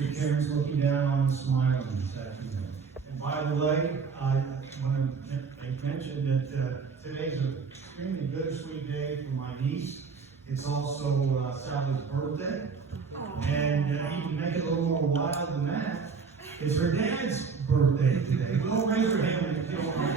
Sister Caryn's looking down on smiling this afternoon. And by the way, I want to make mention that today's an extremely bittersweet day for my niece. It's also Sally's birthday. And even make it a little more wild than that, it's her dad's birthday today. We'll raise her hand if you don't mind.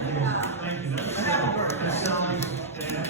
Thank you. That's Sally's dad.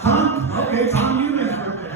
Tom? Okay, Tom, you made birthday.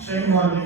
Shame on me.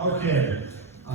Okay. I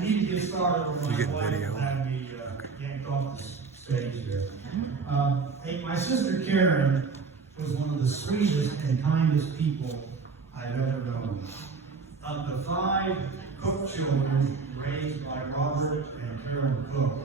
need to get started with my wife and have me yanked off the stage here. Hey, my sister Caryn was one of the sweetest and kindest people I've ever known. Of the 5 Cook children raised by Robert and Caryn Cook,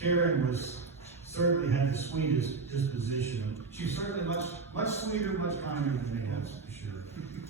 Caryn certainly had the sweetest disposition. She was certainly much sweeter, much kinder than me, that's for sure.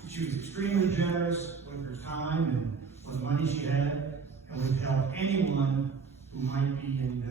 She was extremely generous with her time and with money she had, and would help anyone who might be in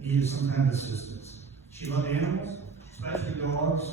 need of some kind of assistance. She loved animals, especially dogs.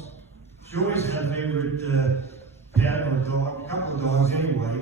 She always had a favorite pet or dog, a couple of dogs anyway.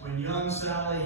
When young Sally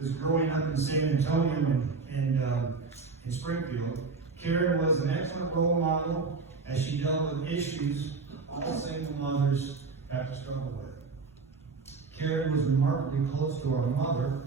was growing up in San Antonio and in Springfield, Caryn was an excellent role model as she dealt with issues all single mothers have to struggle with. Caryn was remarkably close to our mother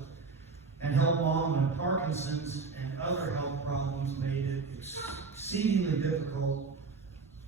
and helped Mom when Parkinson's and other health problems made it exceedingly difficult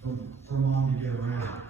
for Mom to get around.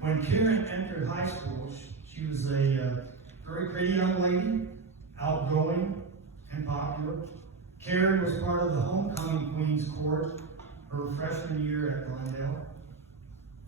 When Caryn entered high school, she was a very pretty young lady, outgoing and popular. Caryn was part of the homecoming Queen's Court her freshman year at Glendale.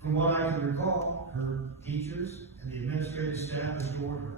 From what I can recall, her teachers and the administrative staff adored her.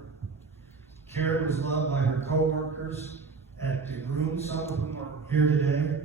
Caryn was loved by her co-workers at the Groom, some of whom are here today,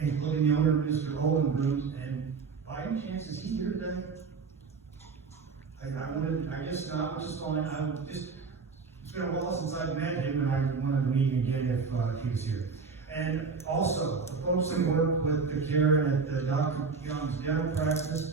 including the owner, Mr. Olin Groom. And by any chance, is he here today? I guess not, which is fine. It's been a while since I've met him, and I wanted to meet him again if he was here. And also, the folks that work with the Caryn at Dr. Young's dental practice,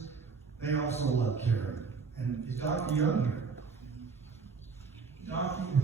they also love Caryn. And is Dr. Young here?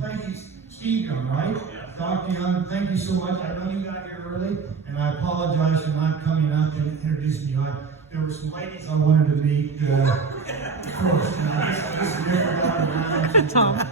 Thank you, Steve Young, right? Yeah. Dr. Young, thank you so much. I know you got here early, and I apologize for not coming out to introduce you. There were some ladies I wanted to meet first, and I just never got around. Tom.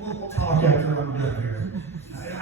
We'll talk after I'm done here.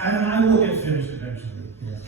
And I will get finished eventually. Yeah.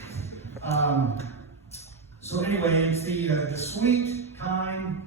So anyway, it's the sweet, kind,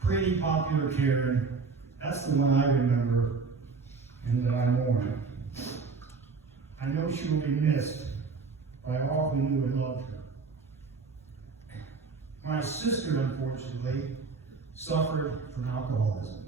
pretty, popular Caryn. That's the one I remember and that I mourn. I know she will be missed by all who knew and loved her. My sister, unfortunately, suffered from alcoholism.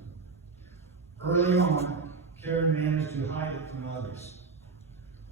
Early on, Caryn managed to hide it from others.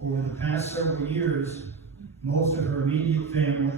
Over the past several years, most of her immediate family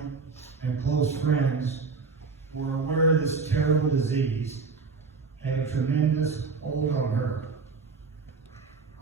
and close friends were aware of this terrible disease and a tremendous hold on her.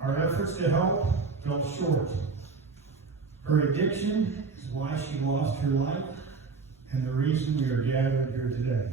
Our efforts to help fell short. Her addiction is why she lost her life and the reason we are gathered here today.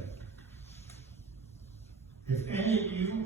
If any of you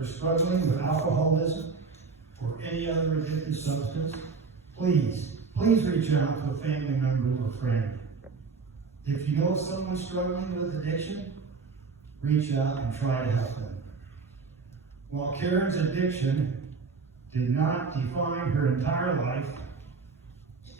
are struggling with alcoholism or any other addictive substance, please reach out to a family member or friend. If you know someone struggling with addiction, reach out and try to help them. While Caryn's addiction did not define her entire life,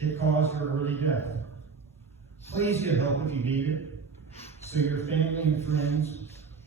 it caused her early death. Please get help if you need it, so your family and friends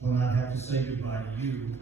will not have to say goodbye to you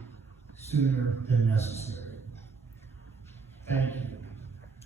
sooner than necessary. Thank you.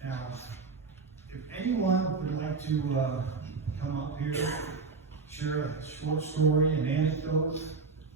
Now, if anyone would like to come up here, share a short story, an anecdote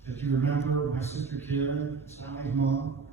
that you remember my sister Caryn, Sally's mom,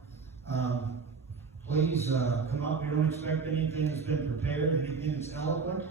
please come up. We don't expect anything that's been prepared, anything that's eloquent,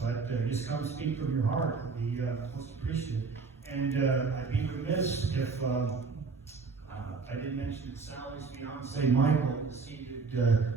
but just come speak from your heart. It'd be most appreciated. And I'd be remiss if I didn't mention that Sally's fiance Michael is seated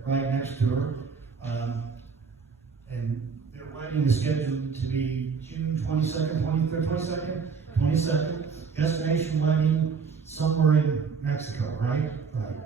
right next to her. And there wedding is scheduled to be June 22nd, 23rd, 22nd. Destination wedding somewhere in Mexico, right? Right.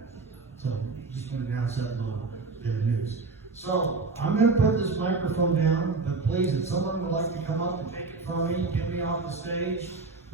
So just want to announce that little bit of news. So I'm going to put this microphone down, but please, if someone would like to come up and take it from me, get me off the stage.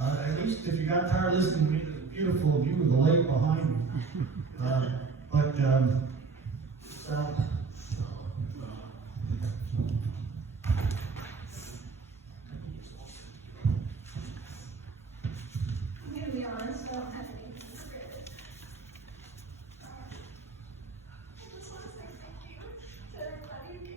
At least if you got tired listening to me, there's a beautiful view of the lake behind me. So.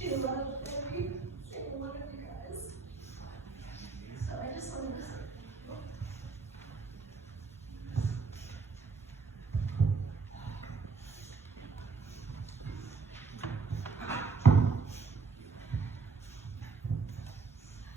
She loved every single one of you guys. So I just wanted to say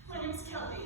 my name's Kelly.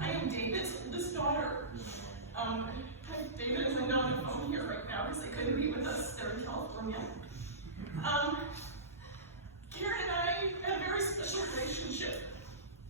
I am David's oldest daughter. David isn't on the phone here right now because they couldn't be with us. They're in California. Caryn and I had a very special relationship.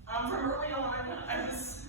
From early on, I was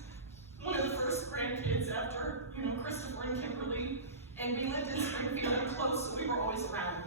one of the first grandkids after, Christopher and Kimberly, and we lived in Springfield and close, so we were always around.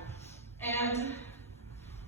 And,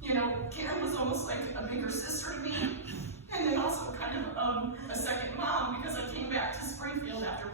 Caryn was almost like a bigger sister to me, and then also kind of a second mom, because I came back to Springfield after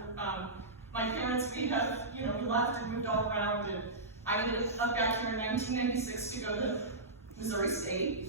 my parents, we left and moved all around, and I ended up back here in 1996 to go to Missouri State.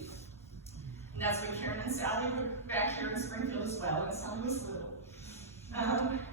And that's when Caryn and Sally were back here in Springfield as well, and Sally was little.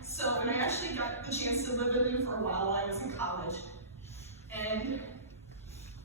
So when I actually got the chance to live with them for a while, I was in college. And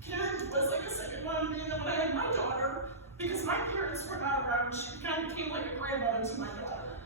Caryn was like a second mom to me, and then when I had my daughter, because my parents were not around, she kind of became like a grandmother to my daughter.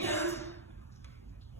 And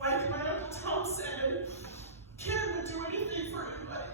like my Uncle Tom said, Caryn would do anything for anybody.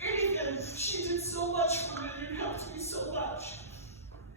Anything. She did so much for me and helped me so much.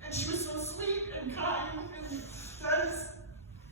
And she was so sweet and kind, and that is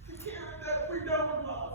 the Caryn that we know and love.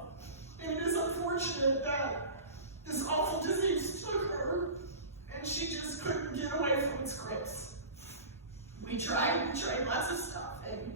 And it is unfortunate that this awful disease took her, and she just couldn't get away from its grips. We tried lots of stuff, and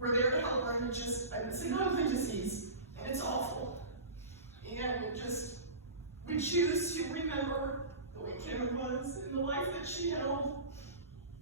we're there to help her, and it's an ugly disease, and it's awful. And we choose to remember the way Caryn was and the life that she held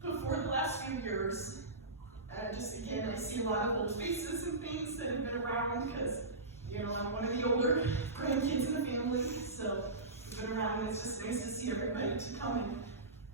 before the last few years. Again, I see a lot of old faces and things that have been around because, I'm one of the older grandkids in the family, so I've been around, and it's just nice to see everybody to come and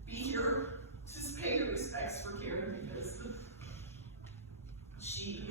be here to pay your respects for Caryn, because she,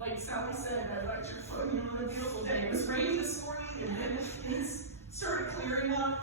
like Sally said, I liked your photo on a beautiful day. It was raining this morning, and then things started clearing up,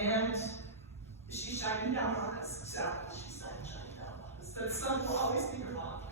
and she's shining down on us. So she's shining down on us. That sun will always be your mom.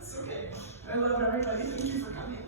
It's okay. I love everybody. Thank you for coming.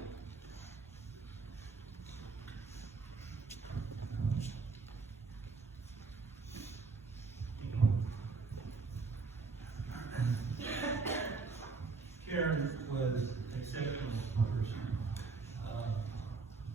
Caryn was an exceptional person.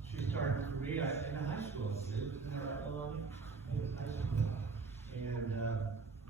She started for me in high school, I believe. Isn't that right, Alani? It was high school. And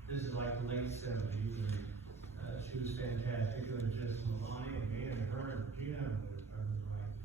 this is like the late 70s, and she was fantastic. It was just Alani and me and her and Gina, if I was right.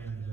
And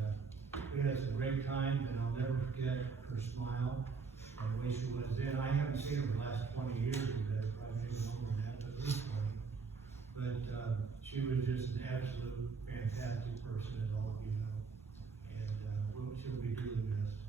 we had some great times, and I'll never forget her smile and the way she was then. I haven't seen her for the last 20 years, or probably maybe longer than that, but at least 20. But she was just an absolute fantastic person, as all of you know. And she'll be really missed.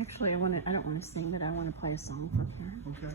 Actually, I don't want to sing, but I want to play a song for Caryn. Okay.